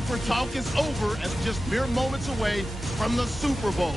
time for talk is over as just mere moments away from the Super Bowl.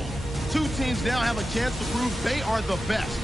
Two teams now have a chance to prove they are the best.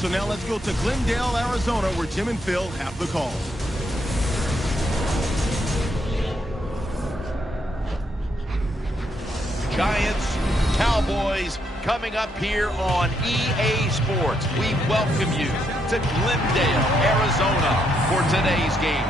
So now let's go to Glendale, Arizona, where Jim and Phil have the calls. Giants, Cowboys, coming up here on EA Sports. We welcome you to Glendale, Arizona for today's game.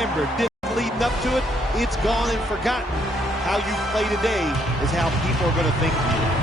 Remember, leading up to it, it's gone and forgotten. How you play today is how people are going to think of you.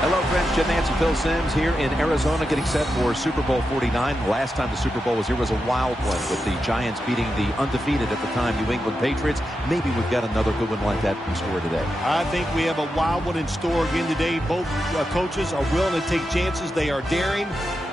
Hello, friends. Jim Nance and Phil Simms here in Arizona, getting set for Super Bowl 49. The last time the Super Bowl was here was a wild one, with the Giants beating the undefeated at the time New England Patriots. Maybe we've got another good one like that in store today. I think we have a wild one in store again today. Both coaches are willing to take chances. They are daring.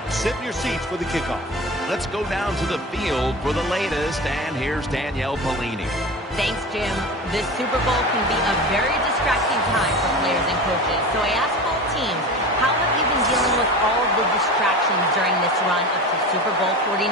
Sit in your seats for the kickoff. Let's go down to the field for the latest, and here's Danielle Polini. Thanks, Jim. This Super Bowl can be a very distracting time for players and coaches. So I asked both teams, how have you been dealing with all of the distractions during this run up to Super Bowl 49?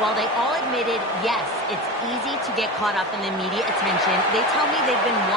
While they all admitted, yes, it's easy to get caught up in the media attention, they tell me they've been 100%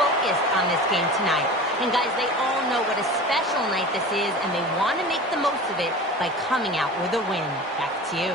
focused on this game tonight. And guys, they all know what a special night this is, and they want to make the most of it by coming out with a win. Back to you.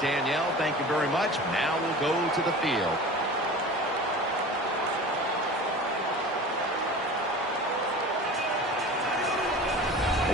Danielle, thank you very much. Now we'll go to the field.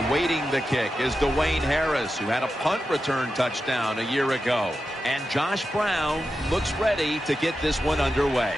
Awaiting the kick is Dwayne Harris, who had a punt return touchdown a year ago. And Josh Brown looks ready to get this one underway.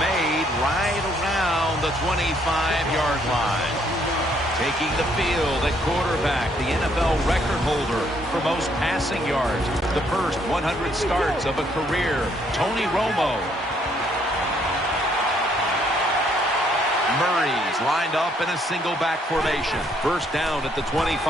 Made right around the 25-yard line. Taking the field at quarterback, the NFL record holder for most passing yards. The first 100 starts of a career, Tony Romo. Murray's lined up in a single back formation. First down at the 25.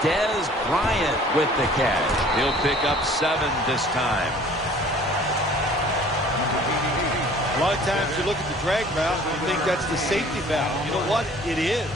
Dez Bryant with the catch. He'll pick up 7 this time. A lot of times you look at the drag route and you think that's the safety valve. You know what? It is.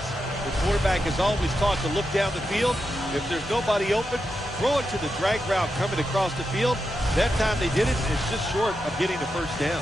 The quarterback is always taught to look down the field. If there's nobody open, throw it to the drag route coming across the field. That time they did it, it's just short of getting the first down.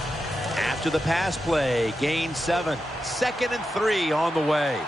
After the pass play, gain 7. 2nd and 3 on the way.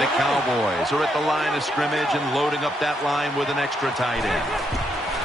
The Cowboys are at the line of scrimmage and loading up that line with an extra tight end.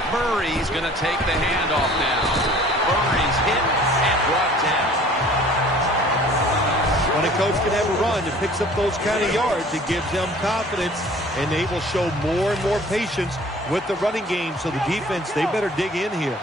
Murray's going to take the handoff now. Murray's hit and brought down. When a coach can have a run that picks up those kind of yards, it gives them confidence, and they will show more and more patience with the running game. So the defense, they better dig in here.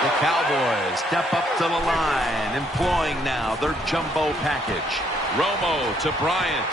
The Cowboys step up to the line, employing now their jumbo package. Romo to Bryant.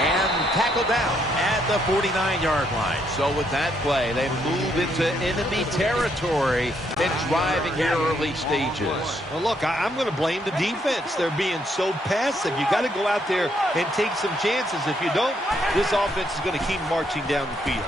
And tackled down at the 49-yard line. So with that play, they move into enemy territory and driving here early stages. Well, look, I'm going to blame the defense. They're being so passive. You got to go out there and take some chances. If you don't, this offense is going to keep marching down the field.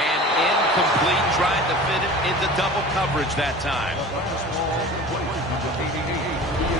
And incomplete, trying to fit it into double coverage that time.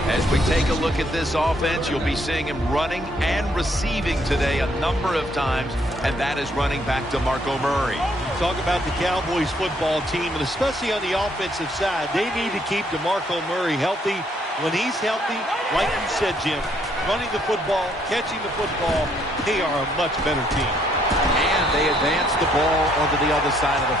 As we take a look at this offense, you'll be seeing him running and receiving today a number of times, and that is running back to Marco Murray. Talk about the Cowboys football team, and especially on the offensive side, they need to keep DeMarco Murray healthy. When he's healthy, like you said, Jim, running the football, catching the football, they are a much better team. And they advance the ball onto the other side of the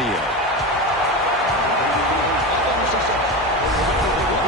field.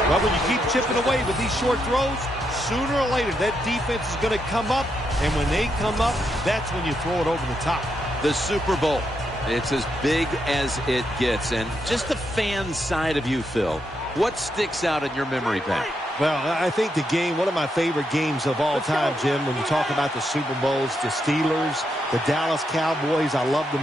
But when you keep chipping away with these short throws, sooner or later that defense is going to come up, and when they come up, that's when you throw it over the top. The Super Bowl, it's as big as it gets. And just the fan side of you, Phil, what sticks out in your memory bank? Well, I think the game, one of my favorite games of all time, Jim, when you talk about the Super Bowls, the Steelers, the Dallas Cowboys, I love them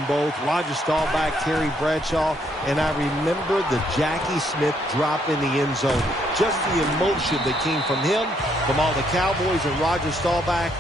both. Roger Staubach, Terry Bradshaw, and I remember the Jackie Smith drop in the end zone. Just the emotion that came from him, from all the Cowboys and Roger Staubach.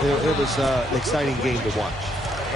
It was an exciting game to watch.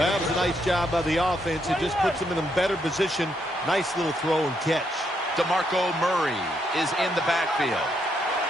That was a nice job by the offense. It just puts them in a better position. Nice little throw and catch. DeMarco Murray is in the backfield.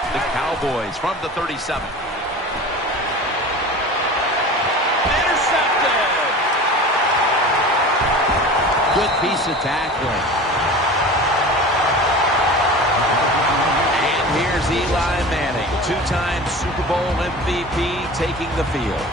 The Cowboys from the 37. Intercepted. Good piece of tackling. And here's Eli Manning, two-time Super Bowl MVP, taking the field.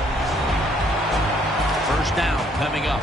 First down coming up.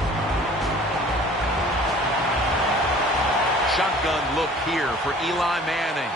Shotgun look here for Eli Manning.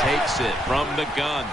Takes it from the gun.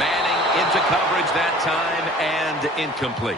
Manning into coverage that time and incomplete.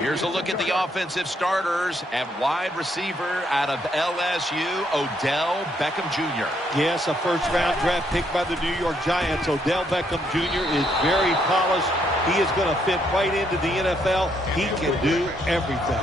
Here's a look at the offensive starters. At wide receiver out of LSU, Odell Beckham Jr. Yes, a first-round draft pick by the New York Giants. Odell Beckham Jr. is very polished. He is going to fit right into the NFL. He can do everything.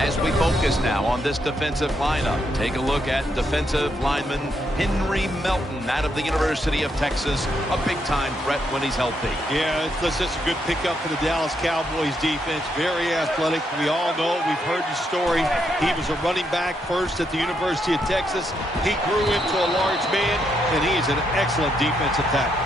As we focus now on this defensive lineup, take a look at defensive lineman Henry Melton out of the University of Texas, a big-time threat when he's healthy. Yeah, it's just a good pickup for the Dallas Cowboys defense. Very athletic. We all know, we've heard his story. He was a running back first at the University of Texas. He grew into a large man, and he is an excellent defensive tackle.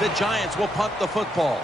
The Giants will punt the football.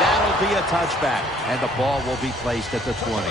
That'll be a touchback, and the ball will be placed at the 20.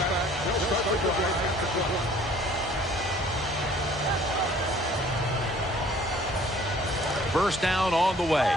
First down on the way.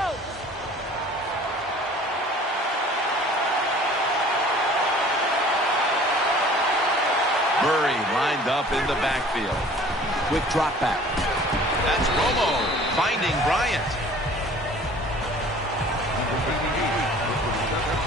Murray lined up in the backfield. Quick drop back. That's Romo finding Bryant.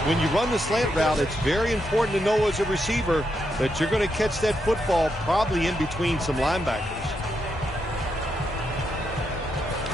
When you run the slant route, it's very important to know as a receiver that you're going to catch that football probably in between some linebackers.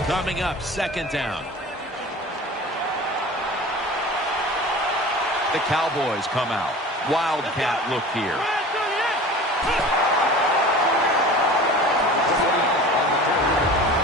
Coming up, second down. The Cowboys come out. Wildcat look here.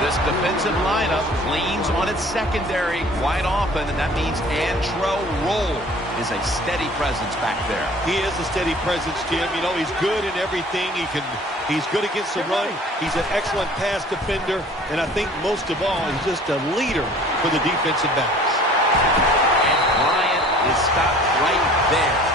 This defensive lineup leans on its secondary quite often, and that means Antrell Roll is a steady presence back there. He is a steady presence, Jim. You know, he's good in everything. He's good against the run. He's an excellent pass defender, and I think most of all, he's just a leader for the defensive backs. And Bryant is stopped right there.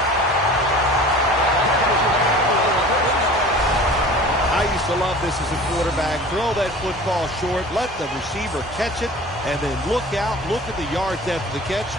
I used to love this as a quarterback. Throw that football short, let the receiver catch it, and then look out, look at the yard depth of the catch.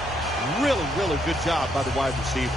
Really, really good job by the wide receiver.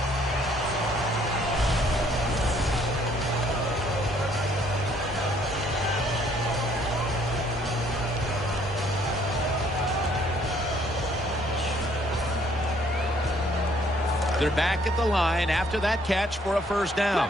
They're back at the line after that catch for a first down.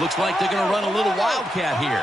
Looks like they're going to run a little wildcat here.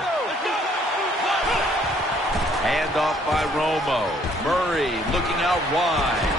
Handoff by Romo. Murray looking out wide.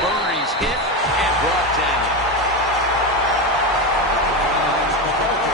Murray's hit and brought down.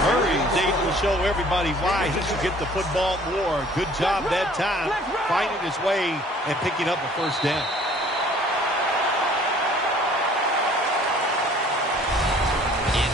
Murray's able to show everybody why he should get the football more. Good job that time, finding his way and picking up a first down.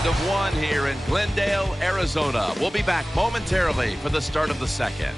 Of one here in Glendale, Arizona. We'll be back momentarily for the start of the second.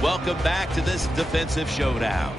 Welcome back to this defensive showdown.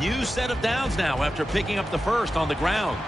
New set of downs now after picking up the first on the ground.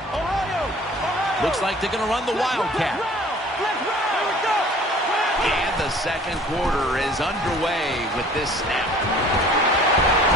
Looks like they're going to run the wildcat. And the second quarter is underway with this snap.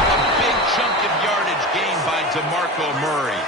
A big chunk of yardage gained by DeMarco Murray.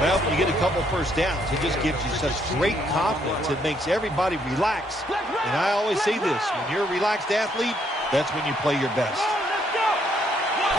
Well, you get a couple first downs. It just gives you such great confidence. It makes everybody relax. And I always say this, when you're a relaxed athlete, that's when you play your best.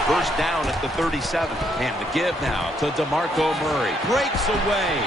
First down at the 37. And the give now to DeMarco Murray. Breaks away.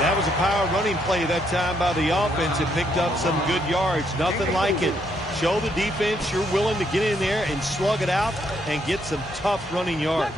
That was a power running play that time by the offense. It picked up some good yards. Nothing like it. Show the defense you're willing to get in there and slug it out and get some tough running yards.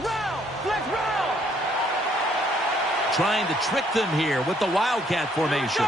Trying to trick them here with the Wildcat formation.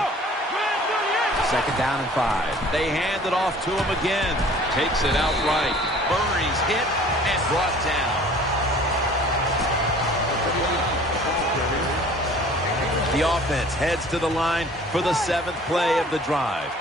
Second down and 5. They hand it off to him again. Takes it outright. Murray's hit and brought down. The offense heads to the line for the 7th play of the drive.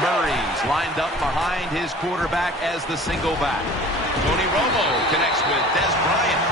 Murray's lined up behind his quarterback as the single back. Tony Romo connects with Des Bryant.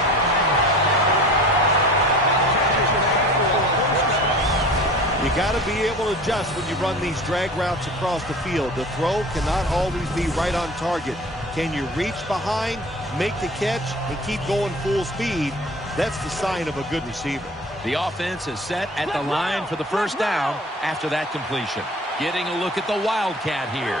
You got to be able to adjust when you run these drag routes across the field. The throw cannot always be right on target. Can you reach behind, make the catch, and keep going full speed? That's the sign of a good receiver. The offense is set at the line for the first down after that completion. Getting a look at the Wildcat here.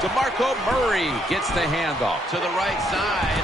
DeMarco Murray gets the handoff To the right side.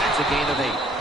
That's a gain of 8.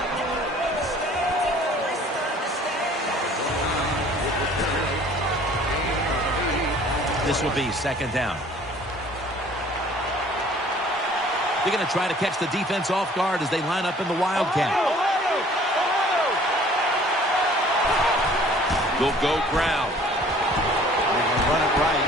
This will be second down. They're going to try to catch the defense off guard as they line up in the Wildcat. Will go ground. Run it right.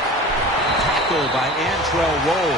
Tackled by Antrell Roll.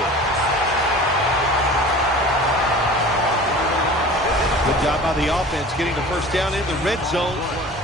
Good job by the offense getting the first down in the red zone.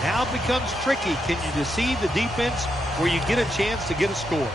Now it becomes tricky. Can you deceive the defense where you get a chance to get a score?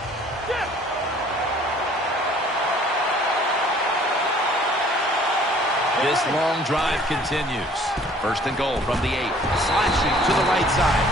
This long drive continues. First and goal from the 8. Slashing to the right side.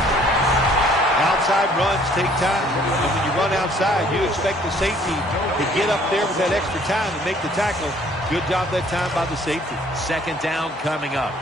Outside runs take time. And when you run outside, you expect the safety to get up there with that extra time and make the tackle. Good job that time by the safety. Second down coming up.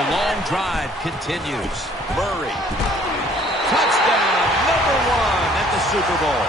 The long drive continues. Murray. Touchdown, number 1 at the Super Bowl.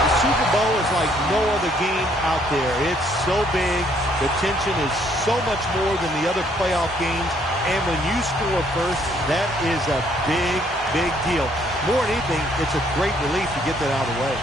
The Super Bowl is like no other game out there. It's so big. The tension is so much more than the other playoff games. And when you score first, that is a big, big deal. More than anything, it's a great relief to get that out of the way.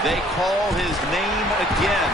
They call his name again.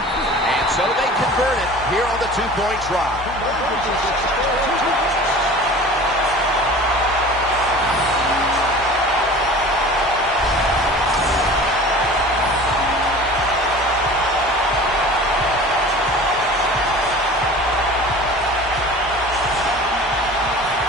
And so they convert it here on the two-point try.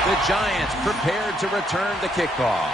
The Giants prepared to return the kickoff.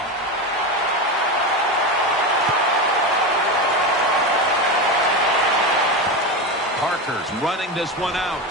Parker's running this one out.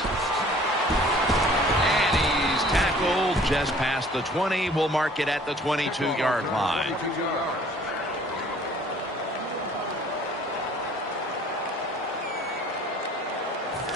And he's tackled just past the 20. We'll mark it at the 22-yard line.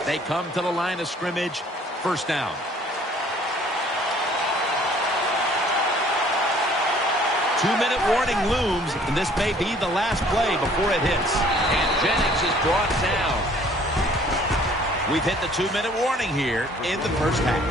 They come to the line of scrimmage. First down. Two-minute warning looms, and this may be the last play before it hits. And Jennings is brought down. We've hit the 2-minute warning here in the first half.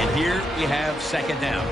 And here we have second down.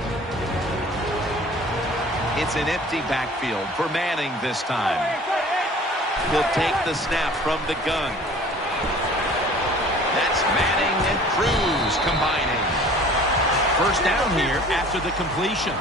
It's an empty backfield for Manning this time. He'll take the snap from the gun. That's Manning and Cruz combining. First down here after the completion.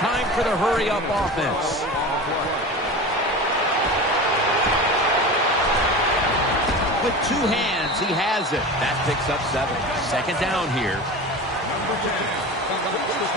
Time for the hurry-up offense. With two hands, he has it. That picks up 7. Second down here.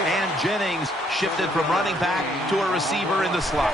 And Jennings shifted from running back to a receiver in the slot.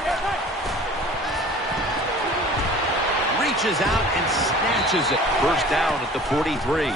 Reaches out and snatches it. First down at the 43.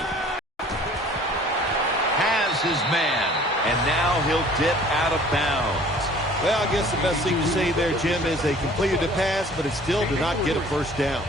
Has his man. And now he'll dip out of bounds. Well, I guess the best thing to say there, Jim, is they completed the pass, but it still did not get a first down.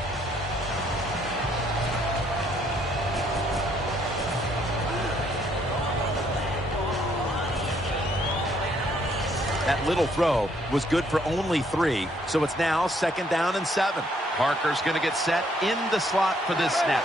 That little throw was good for only 3, so it's now second down and 7. Parker's going to get set in the slot for this snap.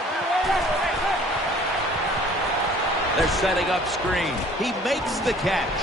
They're setting up screen. He makes the catch.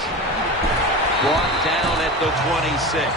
Brought down at the 26.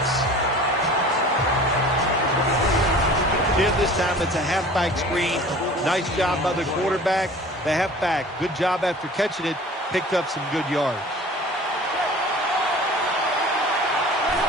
Jim, this time it's a halfback screen. Nice job by the quarterback. The halfback, good job after catching it. Picked up some good yards.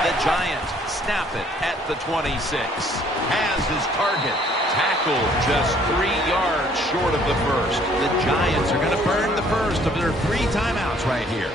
The Giants snap it at the 26. Has his target. Tackled just 3 yards short of the first. The Giants are going to burn the first of their 3 timeouts right here.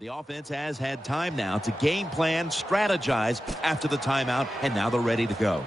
The offense has had time now to game plan, strategize after the timeout, and now they're ready to go.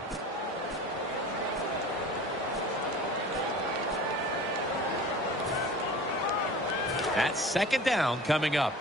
That's second down coming up.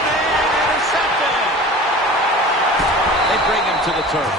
And intercepted. They bring him to the turf.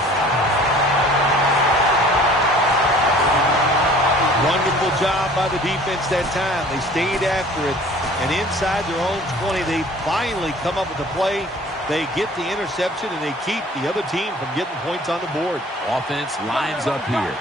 Wonderful job by the defense that time. They stayed after it, and inside their own 20, they finally come up with a play. They get the interception, and they keep the other team from getting points on the board. Offense lines up here.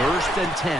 First and 10.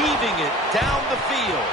Heaving it down the field.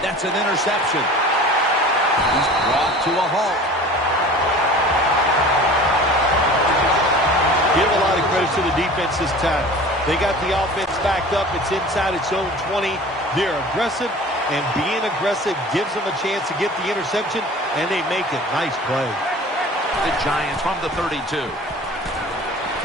That's an interception. He's brought to a halt. Give a lot of credit to the defense this time. They got the offense backed up. It's inside its own 20. They're aggressive, and being aggressive gives them a chance to get the interception, and they make it. Nice play. The Giants from the 32.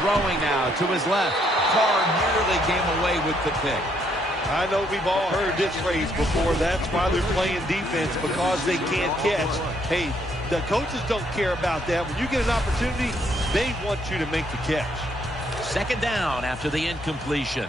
Throwing now to his left. Carr nearly came away with the pick. I know we've all heard this phrase before. That's why they're playing defense, because they can't catch. Hey, the coaches don't care about that. When you get an opportunity, they want you to make the catch. Second down after the incompletion.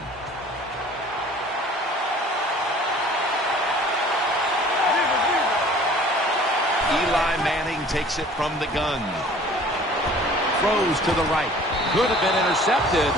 Eli Manning takes it from the gun. Throws to the right. Could have been intercepted.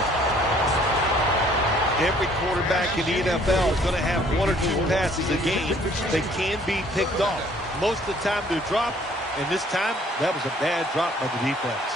Every quarterback in the NFL is going to have 1 or 2 passes a game that can be picked off. Most of the time they're dropped, and this time that was a bad drop by the defense.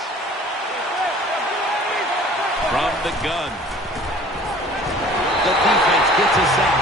From the gun. The defense gets a sack.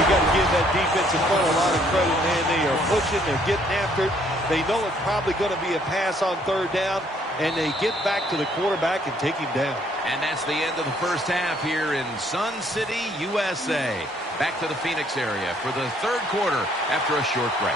We got to give that defensive front a lot of credit, man. They are pushing, they're getting after it. They know it's probably going to be a pass on third down, and they get back to the quarterback and take him down. And that's the end of the first half here in Sun City, USA. Back to the Phoenix area for the third quarter after a short break.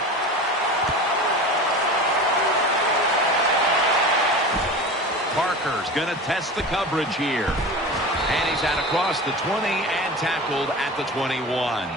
Parker's going to test the coverage here. And he's out across the 20 and tackled at the 21.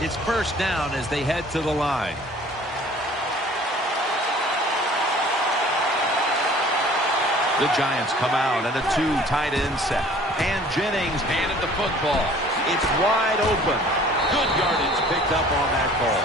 It's first down as they head to the line. The Giants come out in a 2 tight end set. And Jennings handed the football. It's wide open. Good yardage picked up on that ball.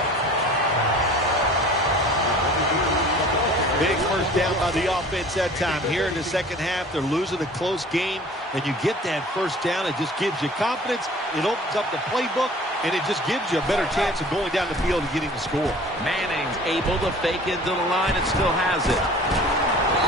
Big first down by the offense that time. Here in the second half, they're losing a close game, and you get that first down. It just gives you confidence. It opens up the playbook, and it just gives you a better chance of going down the field and getting the score. Manning's able to fake into the line and still has it.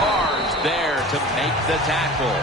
Carr's there to make the tackle.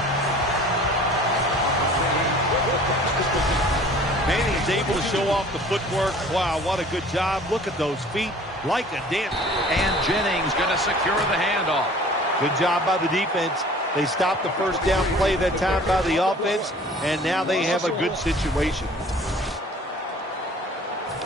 was able to show off the footwork. Wow, what a good job. Look at those feet, like a dancer. And Jennings going to secure the handoff. Good job by the defense. They stopped the first down play that time by the offense, and now they have a good situation.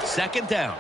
Second down.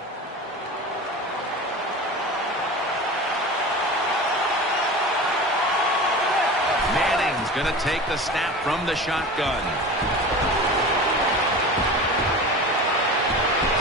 Manning's going to take the snap from the shotgun.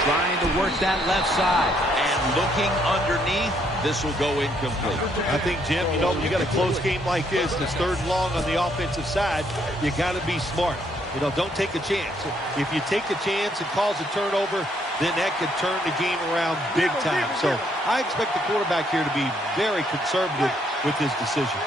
Trying to work that left side. And looking underneath, this will go incomplete. I think, Jim, you got a close game like this. It's third and long on the offensive side. You got to be smart. Don't take a chance. If you take a chance and cause a turnover, then that could turn the game around big time. So I expect the quarterback here to be very conservative with his decision.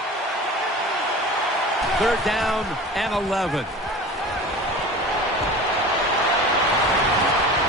Third down and 11.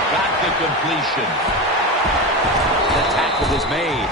Got the completion. The tackle was made.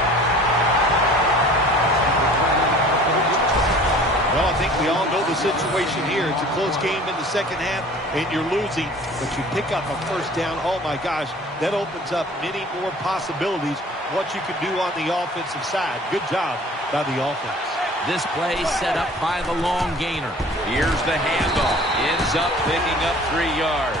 Well, I think we all know the situation here. It's a close game in the second half, and you're losing, but you pick up a first down. Oh, my gosh, that opens up many more possibilities, what you can do on the offensive side. Good job by the offense. This play set up by the long gainer. Here's the handoff. Ends up picking up 3 yards.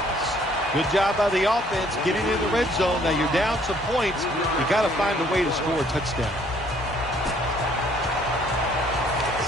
Good job by the offense getting in the red zone. Now you're down some points. You got to find a way to score a touchdown.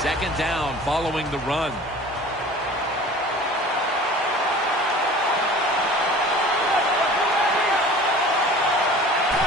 Second down following the run.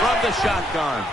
From the shotgun.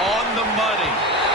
On the money.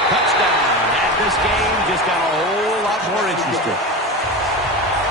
Touchdown. And this game just got a whole lot more interesting.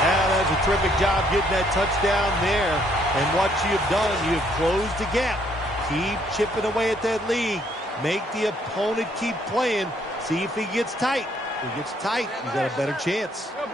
Yeah, that's a terrific job getting that touchdown there. And what you've done, you've closed the gap. Keep chipping away at that lead. Make the opponent keep playing. See if he gets tight. If he gets tight, you got a better chance. Ball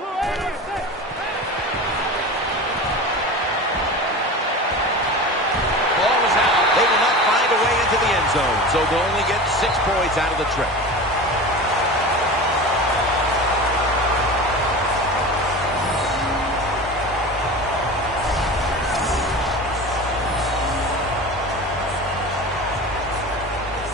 is out. They will not find a way into the end zone, so they'll only get 6 points out of the trip.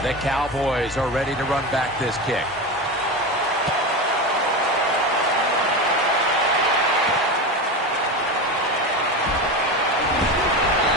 The Cowboys are ready to run back this kick.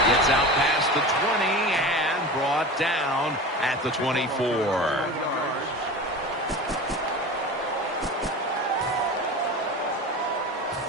Gets out past the 20 and brought down at the 24.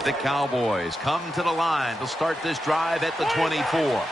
The Cowboys come to the line to start this drive at the 24.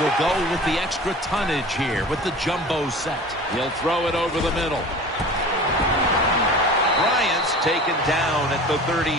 Will go with the extra tonnage here with the jumbo set. He'll throw it over the middle. Bryant's taken down at the 33.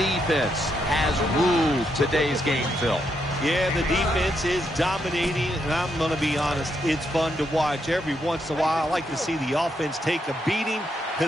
Defense has ruled today's game, Phil. Yeah, the defense is dominating, and I'm going to be honest, it's fun to watch. Every once in a while, I like to see the offense take a beating. The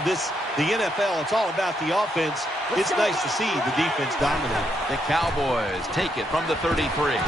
NFL, it's all about the offense. It's nice to see the defense dominate. The Cowboys take it from the 33.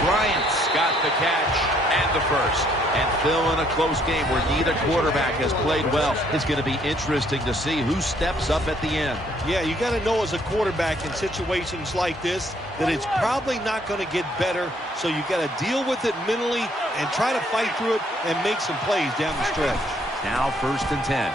Bryant's got the catch and the first. And Phil, in a close game where neither quarterback has played well, it's going to be interesting to see who steps up at the end. Yeah, you got to know as a quarterback in situations like this that it's probably not going to get better, so you got to deal with it mentally and try to fight through it and make some plays down the stretch. Now 1st and 10.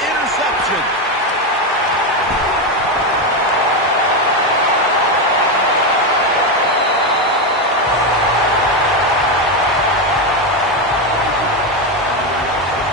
Interception.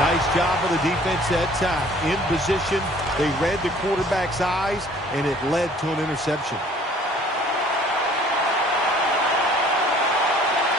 Nice job of the defense that time. In position, they read the quarterback's eyes, and it led to an interception.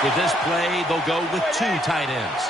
With this play, they'll go with 2 tight ends.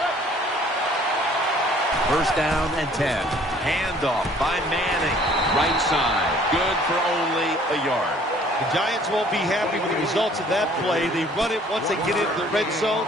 1st down and 10. Handoff by Manning. Right side. Good for only a yard. The Giants won't be happy with the results of that play. They run it once they get into the red zone,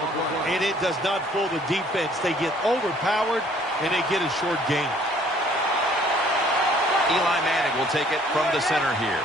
and it does not fool the defense. They get overpowered, and they get a short gain. Eli Manning will take it from the center here.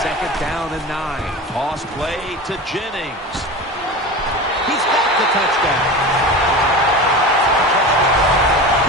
2nd down and 9. Toss play to Jennings. the touchdown.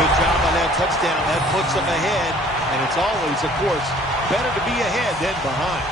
Good job on that touchdown. That puts them ahead. And it's always, of course, better to be ahead than behind.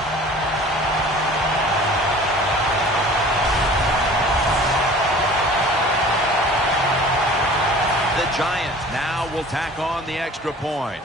The Giants now will tack on the extra point.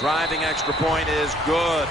Driving extra point is good.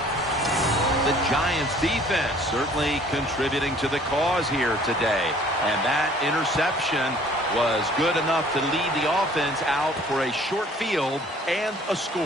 The Giants defense certainly contributing to the cause here today. And that interception was good enough to lead the offense out for a short field and a score.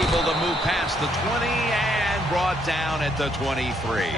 Able to move past the 20 and brought down at the 23.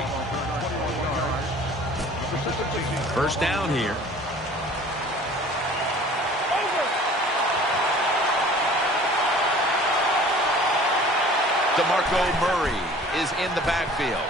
First down here. DeMarco Murray is in the backfield.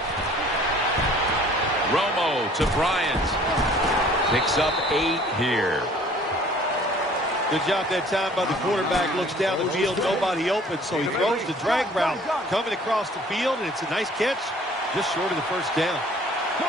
Romo to Bryant. Picks up 8 here. Good job that time by the quarterback. Looks down the field, nobody open, so he throws the drag route coming across the field, and it's a nice catch just short of the first down.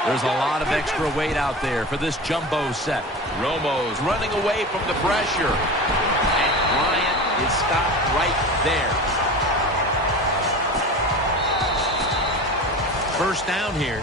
There's a lot of extra weight out there for this jumbo set. Romo's running away from the pressure. And Bryant is stopped right there. First down here.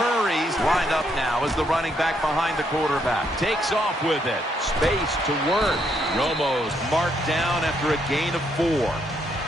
Murray's lined up now as the running back behind the quarterback. Takes off with it. Space to work. Romo's marked down after a gain of 4.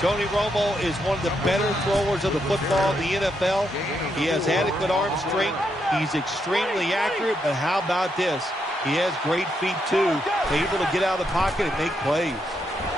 Tony Romo is one of the better throwers of the football in the NFL. He has adequate arm strength. He's extremely accurate, but how about this? He has great feet, too. Able to get out of the pocket and make plays.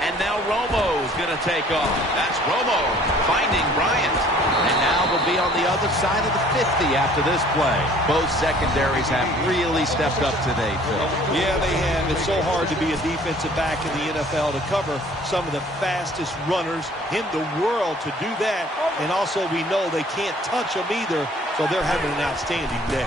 And now Romo's going to take off. That's Romo finding Bryant. And now they'll be on the other side of the 50 after this play. Both secondaries have really stepped up today, Phil. Yeah, they have. It's so hard to be a defensive back in the NFL to cover some of the fastest runners in the world to do that. And also we know they can't touch them either, so they're having an outstanding day.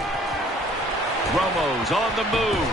Romo's on the move.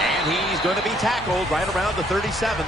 And he's going to be tackled right around the 37.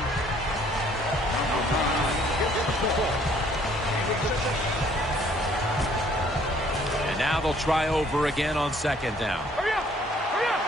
And now they'll try over again on second down. Hurry up! Hurry up!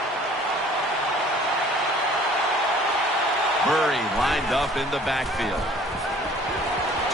Murray lined up in the backfield.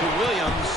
To Williams.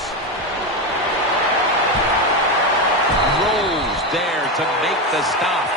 Rolls there to make the stop.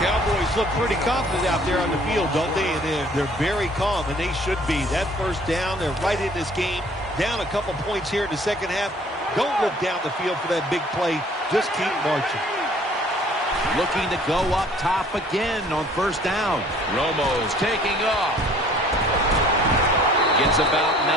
Cowboys look pretty confident out there on the field, don't they? And they're very calm, and they should be. That first down, they're right in this game. Down a couple points here in the second half. Don't look down the field for that big play. Just keep marching. Looking to go up top again on first down. Romo's taking off. Gets about 9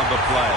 on the play.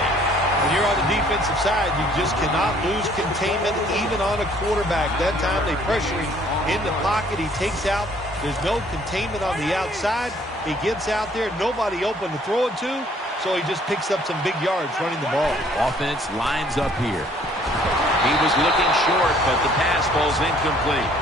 When you're on the defensive side, you just cannot lose containment even on a quarterback. That time they pressure him in the pocket. He takes out. There's no containment on the outside. He gets out there. Nobody open to throw it to. So he just picks up some big yards running the ball. Offense lines up here. He was looking short, but the pass falls incomplete.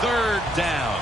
Third down.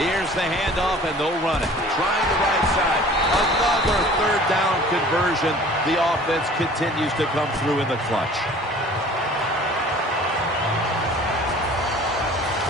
Here's the handoff, and they'll run it. Trying the right side. Another third down conversion. The offense continues to come through in the clutch.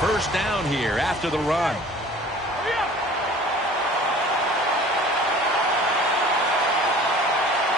First down here after the run.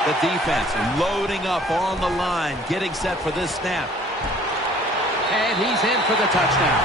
The defense loading up on the line, getting set for this snap. And he's in for the touchdown.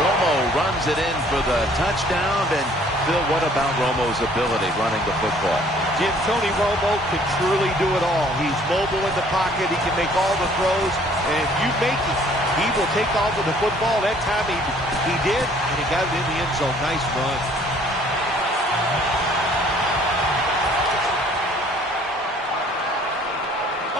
Romo runs it in for the touchdown. And Phil, what about Romo's ability running the football? Jim, Tony Romo can truly do it all. He's mobile in the pocket. He can make all the throws. And if you make it, he will take off with the football. That time he did, and he got it in the end zone. Nice run.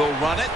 They'll run it.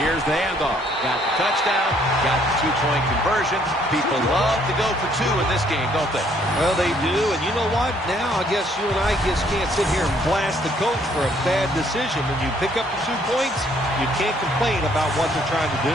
Here's the handoff. Got the touchdown. Got the two-point conversion. People love to go for two in this game, don't they? Well, they do. And you know what? Now I guess you and I just can't sit here and blast the coach for a bad decision. When you pick up the 2 points, you can't complain about what they're trying to do.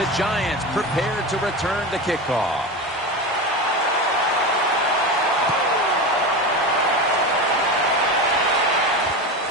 The Giants prepared to return the kickoff.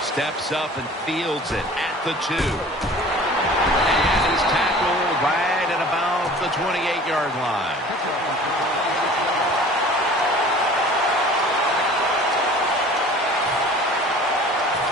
Steps up and fields it at the 2. And he's tackled right at about the 28-yard line.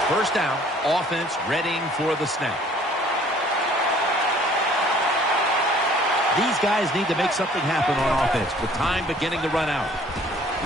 First down, offense readying for the snap. These guys need to make something happen on offense with time beginning to run out.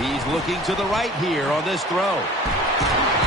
He's looking to the right here on this throw.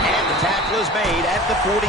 And the tackle is made at the 41.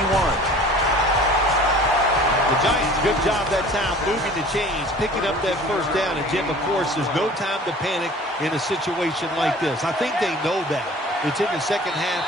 The Giants, good job that time moving the chains, picking up that first down. And, Jim, of course, there's no time to panic in a situation like this. I think they know that. It's in the second half.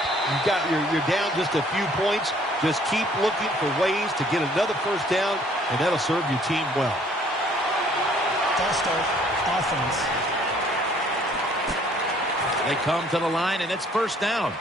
You're down just a few points. Just keep looking for ways to get another first down, and that'll serve your team well. False start, offense. They come to the line, and it's first down.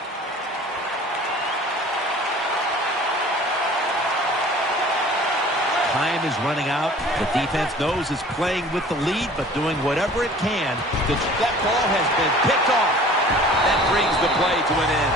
Time is running out. The defense knows it's playing with the lead, but doing whatever it can. That ball has been picked off. That brings the play to an end.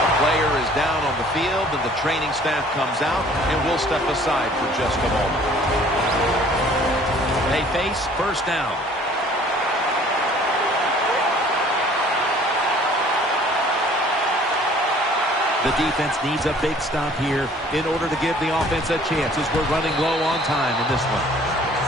The player is down on the field, and the training staff comes out, and we'll step aside for just a moment. They face first down. The defense needs a big stop here in order to give the offense a chance as we're running low on time in this one.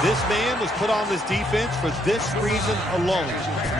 This man was put on this defense for this reason alone.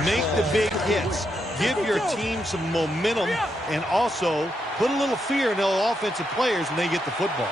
Make the big hits. Give your team some momentum and also put a little fear in those offensive players when they get the football.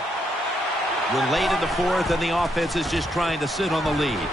We're late in the fourth, and the offense is just trying to sit on the lead.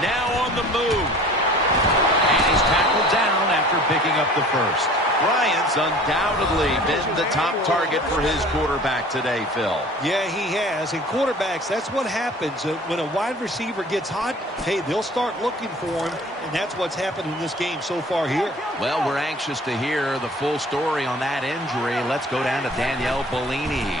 Now on the move. And he's tackled down after picking up the first. Bryant's undoubtedly been the top target for his quarterback today, Phil. Yeah, he has. And quarterbacks, that's what happens. When a wide receiver gets hot, hey, they'll start looking for him, and that's what's happened in this game so far here. Well, we're anxious to hear the full story on that injury. Let's go down to Danielle Bellini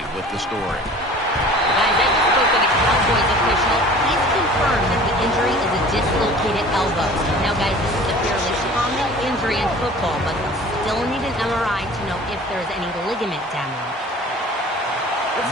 with the story. Guys, I just spoke with a Cowboys official. He's confirmed that the injury is a dislocated elbow. Now, guys, this is a fairly common injury in football, but they'll still need an MRI to know if there's any ligament damage.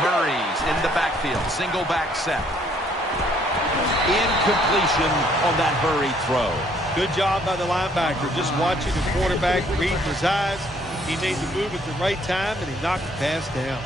Murray's in the backfield. Single back set. Incompletion on that hurried throw. Good job by the linebacker. Just watching the quarterback, reading his eyes. He made the move at the right time, and he knocked the pass down.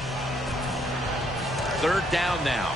Third down now.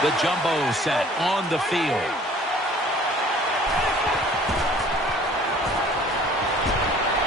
The jumbo set on the field.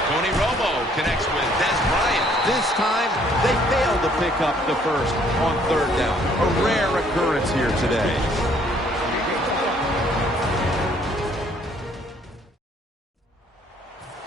Tony Romo connects with Des Bryant. This time, they failed to pick up the first on third down. A rare occurrence here today.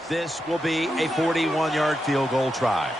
This will be a 41-yard field goal try.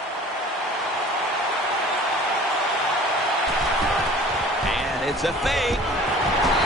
And it's a fake.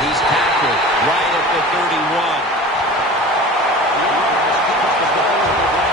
He's tackled right at the 31.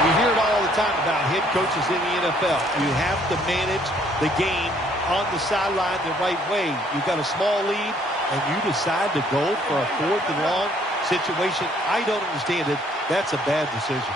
You hear it all the time about head coaches in the NFL. You have to manage the game on the sideline the right way. You've got a small lead, and you decide to go for a fourth and long situation. I don't understand it. That's a bad decision.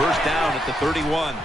First down at the 31.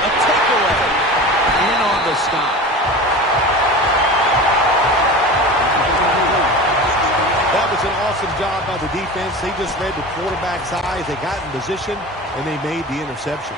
A takeaway. In on the stop. That was an awesome job by the defense. They just read the quarterback's eyes. They got in position, and they made the interception.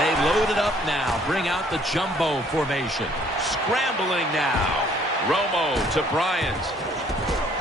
They load it up now. Bring out the jumbo formation. Scrambling now. Romo to Bryant.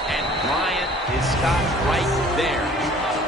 And Bryant is stopped right there.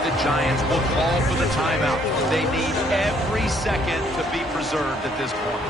The Giants will call for the timeout. They need every second to be preserved at this point.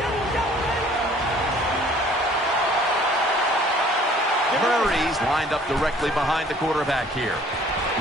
Murray's lined up directly behind the quarterback here.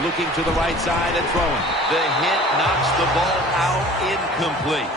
Looking to the right side and throwing. The hit knocks the ball out, incomplete.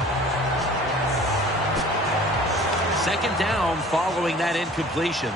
Second down following that incompletion.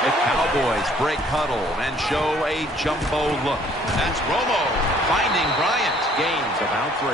The Cowboys break huddle and show a jumbo look. That's Romo finding Bryant. Gains about 3.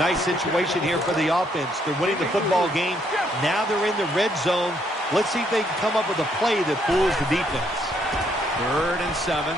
Nice situation here for the offense. They're winning the football game. Now they're in the red zone. Let's see if they can come up with a play that fools the defense. 3rd and 7.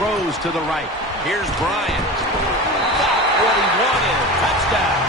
Throws to the right. Here's Bryant. Got what he wanted. Touchdown.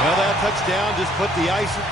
Well, that touchdown just put the icing.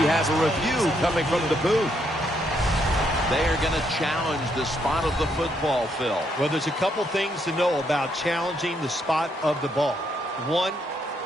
We have a review coming from the booth. They are going to challenge the spot of the football, Phil. Well, there's a couple things to know about challenging the spot of the ball. One,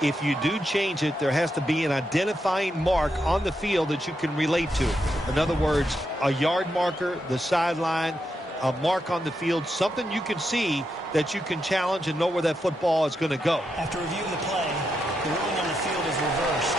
if you do change it, there has to be an identifying mark on the field that you can relate to. In other words, a yard marker, the sideline, a mark on the field, something you can see that you can challenge and know where that football is going to go. After reviewing the play, the ruling on the field is reversed.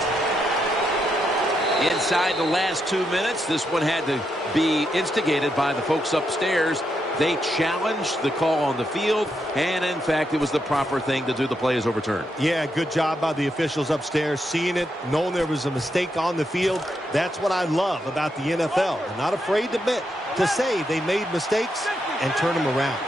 Inside the last 2 minutes, this one had to be instigated by the folks upstairs. They challenged the call on the field, and in fact, it was the proper thing to do. The play is overturned. Yeah, good job by the officials upstairs, seeing it, knowing there was a mistake on the field. That's what I love about the NFL. They're not afraid to say they made mistakes and turn them around.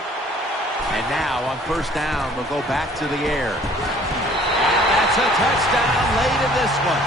And now on 1st down, they'll go back to the air. And that's a touchdown late in this one.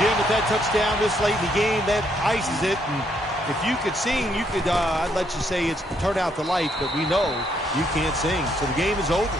Jim, with that touchdown this late in the game, that ices it. And if you could sing, you could, I'd let you say it's turn out the lights, but we know you can't sing. So the game is over.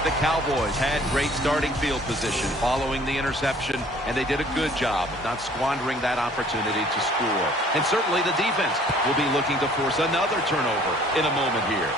The Cowboys had great starting field position following the interception, and they did a good job of not squandering that opportunity to score. And certainly the defense will be looking to force another turnover in a moment here.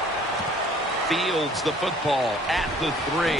Fields the football at the 3.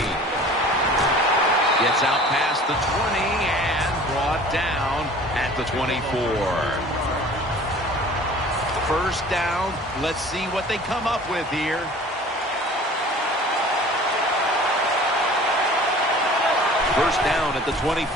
Gets out past the 20 and brought down at the 24. 1st down. Let's see what they come up with here. First down at the 24.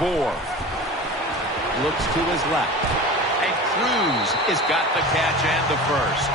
Looks to his left. And Cruz has got the catch and the first.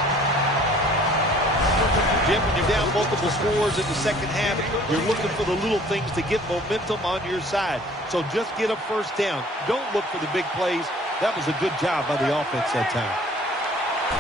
Jim, when you're down multiple scores in the second half, you're looking for the little things to get momentum on your side. So just get a first down. Don't look for the big plays. That was a good job by the offense that time.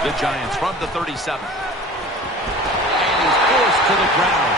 The Giants from the 37. And he's forced to the ground.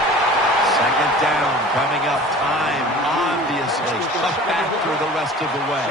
2nd down coming up. Time, obviously, a factor the rest of the way.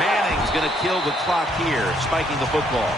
Manning's going to kill the clock here, spiking the football.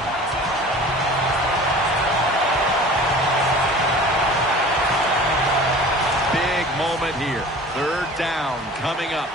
Moment here. 3rd down coming up.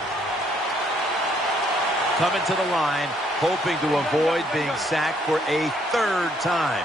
Coming to the line, hoping to avoid being sacked for a 3rd time.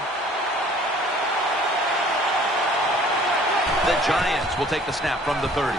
The Giants will take the snap from the 30.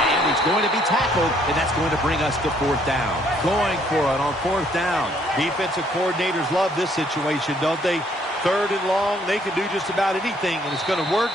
And he's going to be tackled, and that's going to bring us to 4th down. Going for it on 4th down. Defensive coordinators love this situation, don't they? 3rd and long, they can do just about anything, and it's going to work,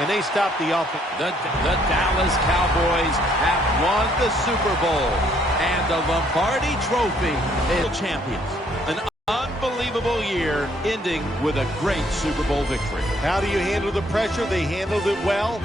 and they stop the offense. The Dallas Cowboys have won the Super Bowl, and the Lombardi Trophy is champions. An unbelievable year, ending with a great Super Bowl victory. How do you handle the pressure? They handled it well.